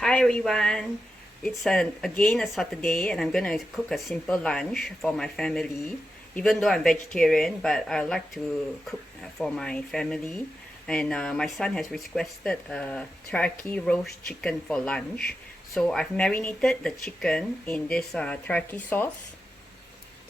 Hi everyone, it's again a Saturday and I'm gonna cook a simple lunch for my family. Even though I'm vegetarian, but I like to cook for my family. And my son has requested a teriyaki roast chicken for lunch. So I've marinated the chicken in this teriyaki sauce.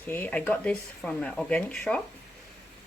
Okay, I got this from an organic shop.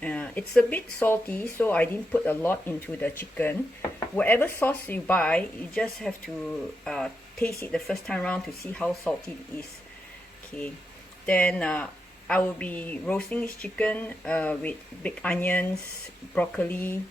It's a bit salty, so I didn't put a lot into the chicken. Whatever sauce you buy, you just have to taste it the first time around to see how salty it is. Okay, then I will be roasting this chicken with big onions, broccoli,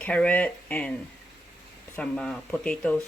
carrot, and some potatoes.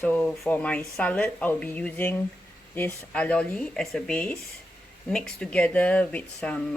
So for my salad, I'll be using this alioli as a base, mixed together with some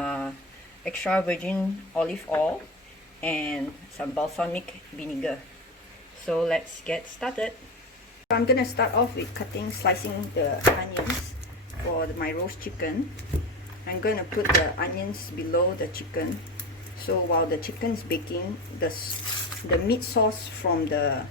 extra virgin olive oil and some balsamic vinegar. So let's get started. I'm gonna start off with slicing the onions for my roast chicken. I'm gonna put the onions below the chicken. So while the chicken's baking, the meat sauce from the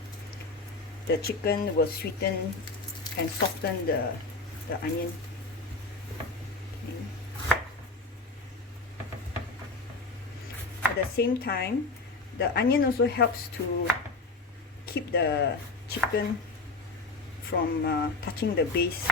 chicken will sweeten and soften the onion. At the same time, the onion also helps to keep the chicken from touching the base.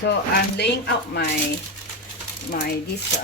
So I'm laying out this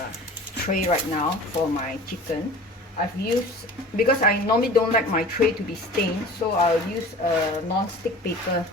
tray right now for my chicken. I've used, because I normally don't like my tray to be stained, so I'll use a non-stick paper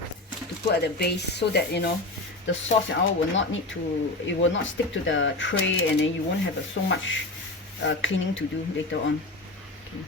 to put at the base so that the sauce and all will not stick to the tray, and then you won't have so much cleaning to do later on. Okay.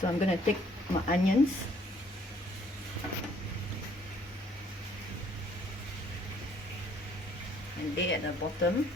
So I'm gonna take my onions. And lay at the bottom.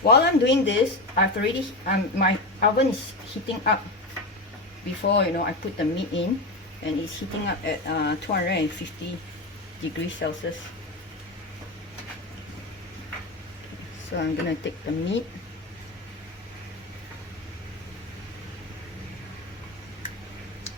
While I'm doing this, my oven is heating up before I put the meat in, and it's heating up at 250 degrees Celsius. So I'm gonna take the meat.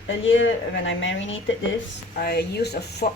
Earlier, when I marinated this, I used a fork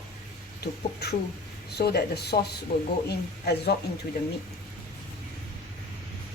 to poke through so that the sauce will absorb into the meat.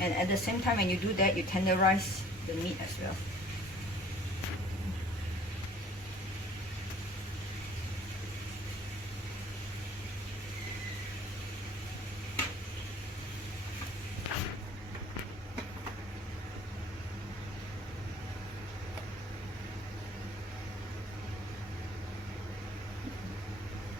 And at the same time, when you do that, you tenderize the meat as well.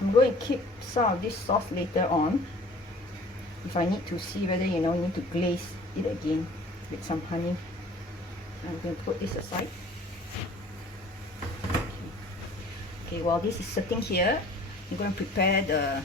I'm going to keep some of this sauce later on if I need to see whether you need to glaze it again with some honey. I'm going to put this aside. Okay, while this is sitting here, I'm going to prepare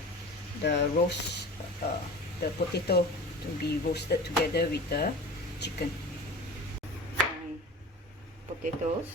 the roast, the potato to be roasted together with the chicken. My potatoes.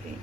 Okay.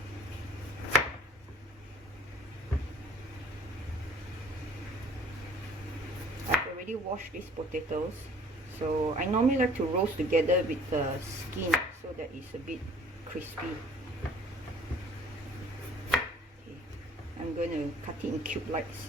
Wash these potatoes, so I normally like to roast together with the skin so that it's a bit crispy. Okay. I'm going to cut it in cube likes.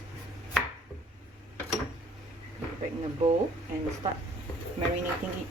Put back in a bowl and start marinating it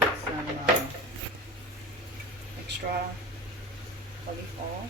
with some extra olive oil.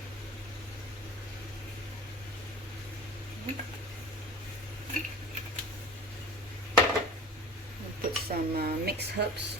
Put some mixed herbs.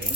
Okay.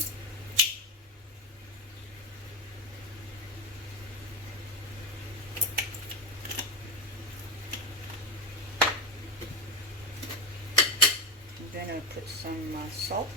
I'm gonna put some salt.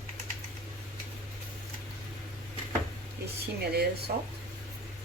This Himalayan salt.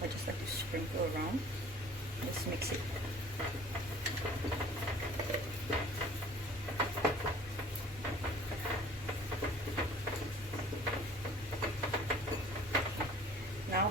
I just like to sprinkle around. Let's mix it.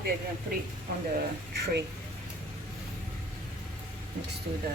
we are going to put it on the tray next to the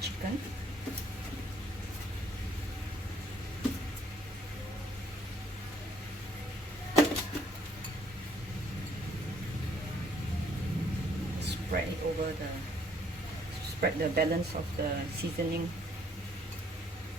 chicken. Spread the balance of the seasoning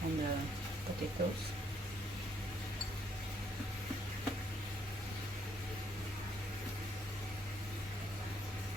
on the potatoes.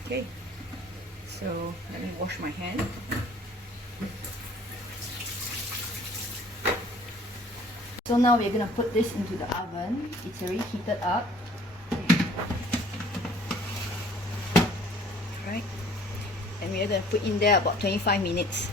Okay, so let me wash my hand. So now we're gonna put this into the oven. It's already heated up. Right, and we're gonna put in there about 25 minutes.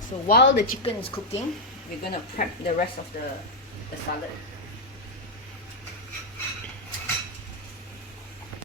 So while the chicken is cooking, we're gonna prep the rest of the salad.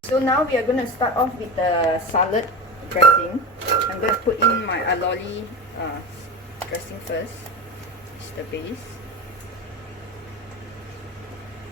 So now we are gonna start off with the salad dressing. I'm gonna put in my aloli dressing first. It's the base.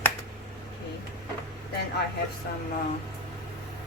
Okay. Then I have some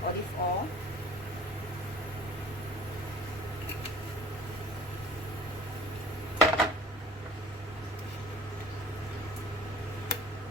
olive oil.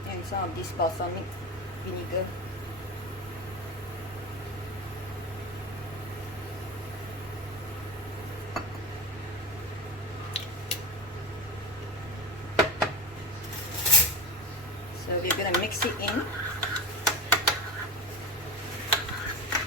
And some of this balsamic vinegar. So we're gonna mix it in.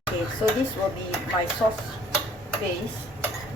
Okay, so this will be my sauce base,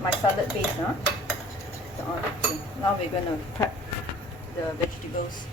my salad base, huh? So, okay. Now we're gonna prep the vegetables.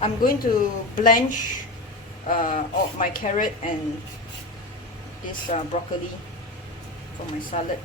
I'm going to blanch all my carrot and this broccoli for my salad.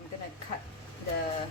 I'm gonna cut the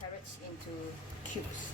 carrots into cubes.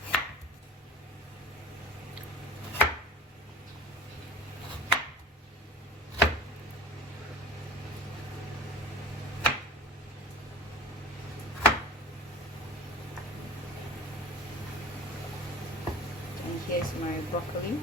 And here's my broccoli.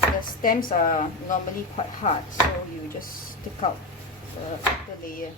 The stems are normally quite hard, so you just take out the outer layer.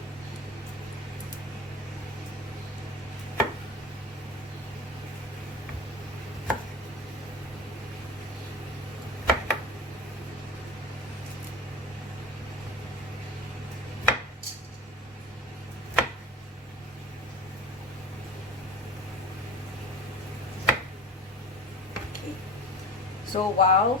So while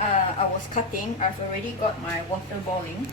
I was cutting, I've already got my water boiling,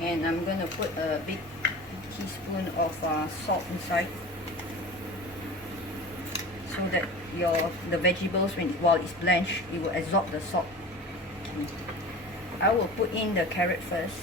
and I'm going to put a big teaspoon of salt inside so that the vegetables while it's blanched, it will absorb the salt. Okay. I will put in the carrot first.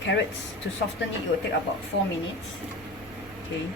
Carrots, to soften it will take about 4 minutes. Okay.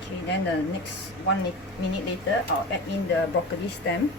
Okay, then the next 1 minute later, I'll add in the broccoli stem.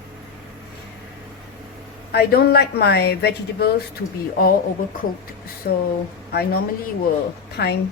I don't like my vegetables to be all overcooked, so I normally will time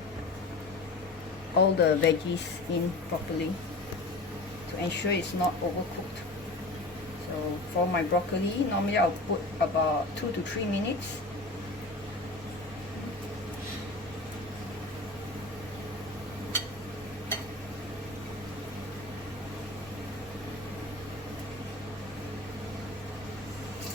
all the veggies in properly to ensure it's not overcooked. So for my broccoli, normally I'll put about 2 to 3 minutes.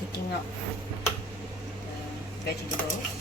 Taking out the vegetables.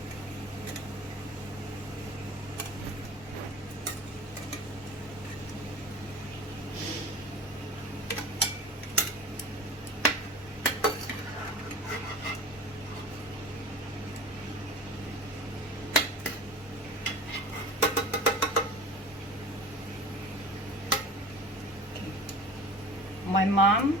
My mom,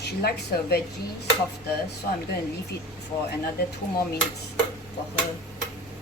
she likes her veggie softer, so I'm going to leave it for another 2 more minutes for her,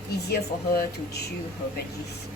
easier for her to chew her veggies.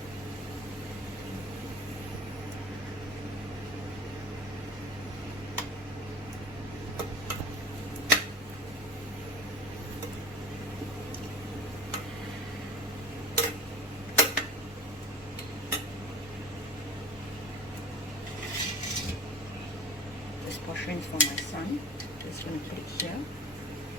Portions for my son. Just going to put it here.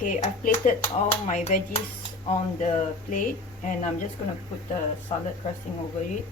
Okay, I've plated all my veggies on the plate, and I'm just going to put the salad dressing over it.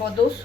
For those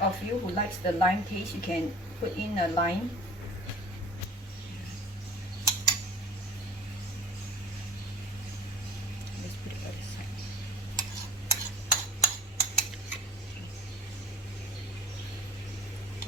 of you who likes the lime taste, you can put in a lime. Let's put it by the side.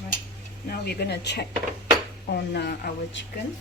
Right. Now we're gonna check on our chicken.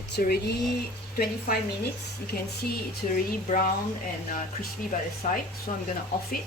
It's already 25 minutes. You can see it's already brown and crispy by the side. So I'm gonna off it.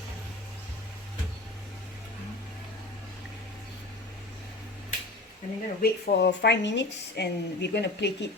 And I'm gonna wait for 5 minutes, and we're gonna plate it.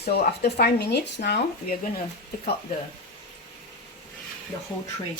So after 5 minutes now, we are gonna pick out the whole tray.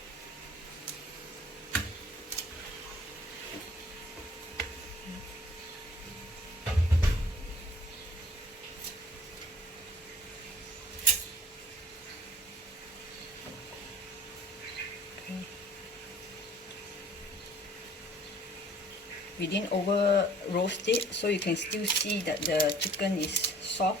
We didn't over roast it, so you can still see that the chicken is soft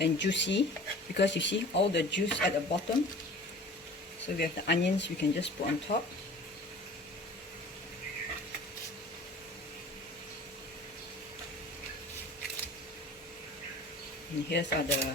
and juicy, because you see all the juice at the bottom. So we have the onions we can just put on top. And here's are the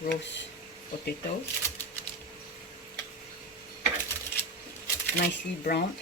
roast potatoes, nicely browned.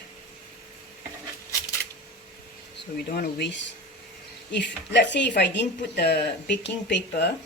So we don't want to waste. If let's say if I didn't put the baking paper,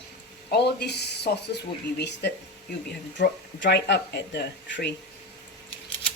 all these sauces would be wasted. You'll be have dried up at the tray.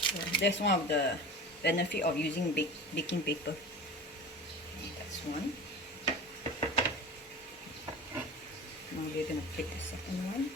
So that's one of the benefit of using baking paper. That's one. Now we're gonna pick the second one.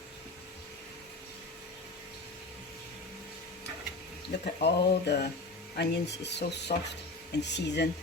Look at all the onions, is so soft and seasoned.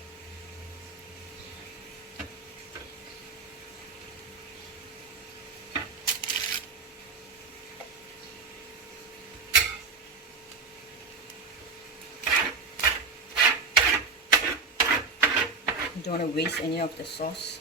Don't want to waste any of the sauce.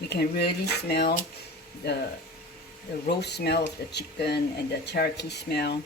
You can really smell the roast smell of the chicken and the teriyaki smell.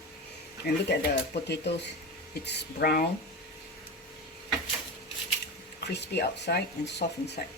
And look at the potatoes. It's brown, crispy outside and soft inside.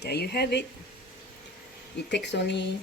There you have it. It takes only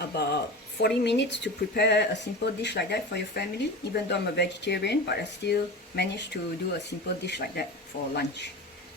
about 40 minutes to prepare a simple dish like that for your family. Even though I'm a vegetarian, but I still managed to do a simple dish like that for lunch.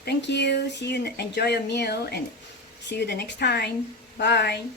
Thank you. See you. Enjoy your meal, and see you the next time. Bye.